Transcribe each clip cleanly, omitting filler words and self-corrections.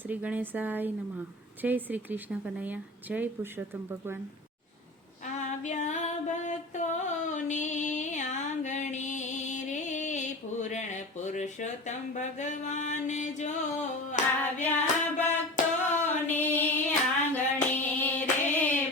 શ્રી ગણેશાય નમઃ. જય શ્રી કૃષ્ણ કનૈયા, જય પુરુષોત્તમ ભગવાન. આવ્યા ભક્તોને આંગણે રે પૂર્ણ પુરુષોત્તમ ભગવાન જો. આવ્યા ભક્તોને આંગણે રે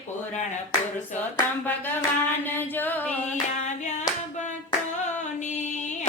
પૂર્ણ પુરુષોત્તમ ભગવાન જો. આવ્યા ભક્તોને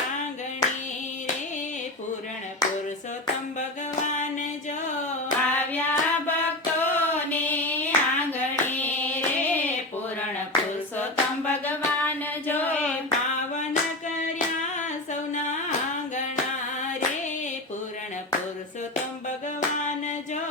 આંગણે રે પૂર્ણ પુરુષોત્તમ ભગવાન જો. આવ્યા ભક્તોને આંગણે રે પૂર્ણ પુરુષોત્તમ ભગવાન જો. પાવન કર્યા સૌના આંગણા રે પૂર્ણ પુરુષોત્તમ ભગવાન જો.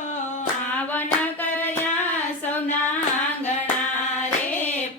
પાવન કર્યા સૌના આંગણા રે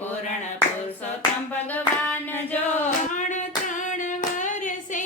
પૂર્ણ પુરુષોત્તમ ભગવાન જો. ત્રણ વર્ષે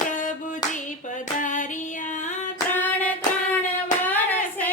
પ્રભુજી પધાર્યા. ત્રણ વર્ષે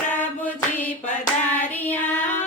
પ્રભુજી પધાર્યા.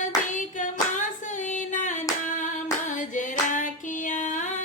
અધિક માસ એના નામ જ રાખ્યા.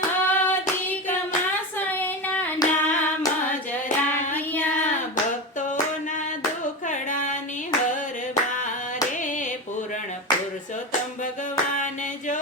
અધિક માસ એના નામ જ રાખ્યા. ભક્તોના દુખડાને હરવા રે પૂર્ણ પુરુષોત્તમ ભગવાન જો.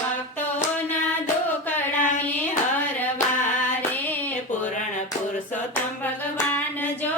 ભક્તોના દુખડાને હરવા રે પૂર્ણ પુરુષોત્તમ ભગવાન જો.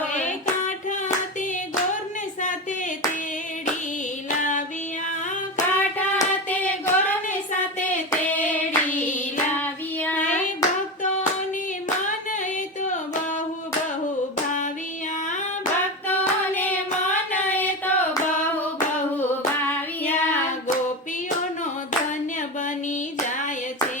કાંઠા તે ગોરને સાથે તેડી લાવ્યા. કાંઠા તે ગોરને સાથે તેડી લાવ્યા. ભક્તોને મન એ તો બહુ બહુ ભાવ્યા. ભક્તોને મન એ તો બહુ બહુ ભાવ્યા. ગોપીઓનો ધન્ય બની જાય છે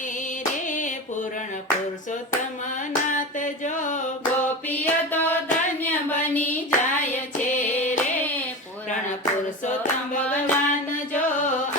રે પૂર્ણ પુરુષોત્તમ નાથ જો. ગોપીઓ તો ધન્ય બની જાય છે રે પૂર્ણ પુરુષોત્તમ ભગવાન જો.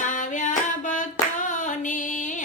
આવ્યા ભક્તોને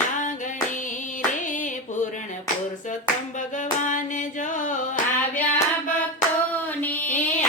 આંગણે રે પૂર્ણ પુરુષોત્તમ ભગવાન જો. આવ્યા ભક્તોને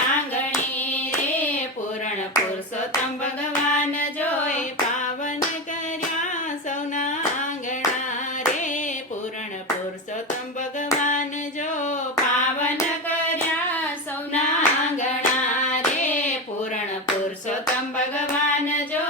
આંગણે રે પૂર્ણ પુરુષોત્તમ ભગવાન જો. પાવન કર્યા સૌના આંગણા રે પૂર્ણ પુરુષોત્તમ ભગવાન જો. પાવન કર્યા સૌના આંગણા રે પૂર્ણ પુરુષોત્તમ ભગવાન જો.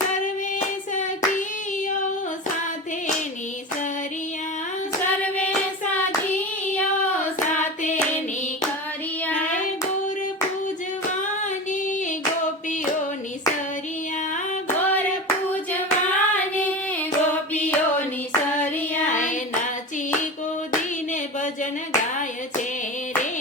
સર્વે સખીઓ સાથે નિસર્યા. સર્વે સખીઓ સાથે નિકર્યા. ગોર પૂજવાની ગોપીઓ નિસર્યા. ગોર પૂજવાની ગોપીઓ નિસર્યા. નાચી કૂદીને ભજન ગાય છે રે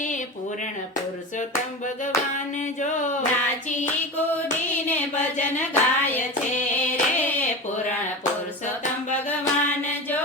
પૂર્ણ પુરુષોત્તમ ભગવાન જો. નાચી કૂદીને ભજન ગાય છે રે પૂર્ણ પુરુષોત્તમ ભગવાન જો.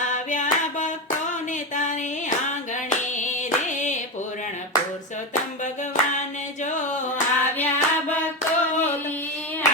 આવ્યા ભક્તોને તારે આંગણે રે પૂર્ણ પુરુષોત્તમ ભગવાન જો. આવ્યા ભક્તોને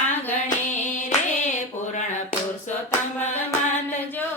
આંગણે રે પૂર્ણ પુરુષોત્તમ ભગવાન જો.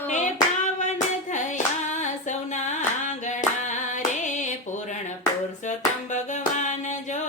પાવન થયા સૌના આંગણા રે પૂર્ણ પુરુષોત્તમ ભગવાન જો.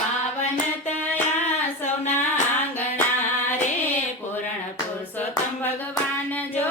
પાવન થયા સૌના આંગણા રે પૂર્ણ પુરુષોત્તમ ભગવાન જો.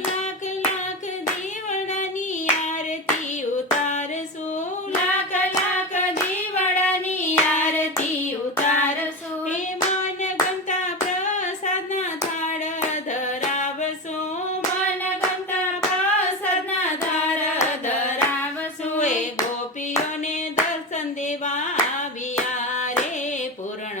લાખ લાખ દીવડાની આરતી ઉતારશું. લાખ લાખ દીવડાની આરતી ઉતારશું. મન ગમતા પ્રસાદના થાળ ધરાવશું. મન ગમતા પ્રસાદના થાળ ધરાવશું. ગોપીઓને દર્શન દેવા આવ્યા રે પૂર્ણ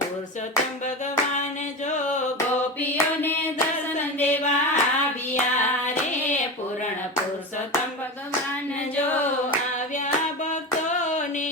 પુરુષોત્તમ ભગવાન જો. ગોપીઓને દર્શન દેવા આવ્યા રે પૂર્ણ પુરુષોત્તમ ભગવાન જો. આવ્યા ભક્તોને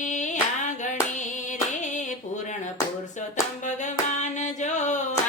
આંગણે રે પૂર્ણ પુરુષોત્તમ ભગવાન જો.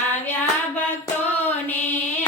આવ્યા ભક્તોને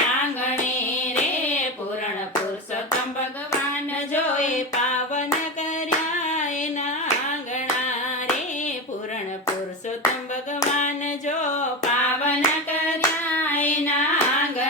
આંગણે રે પૂર્ણ પુરુષોત્તમ ભગવાન જો. પાવન કર્યા એના આંગણા રે પૂર્ણ પુરુષોત્તમ ભગવાન જો. પાવન કર્યા એના આંગણા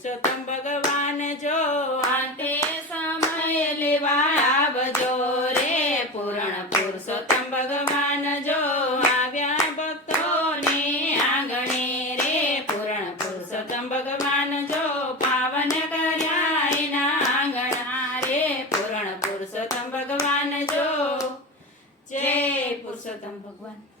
ભગવાન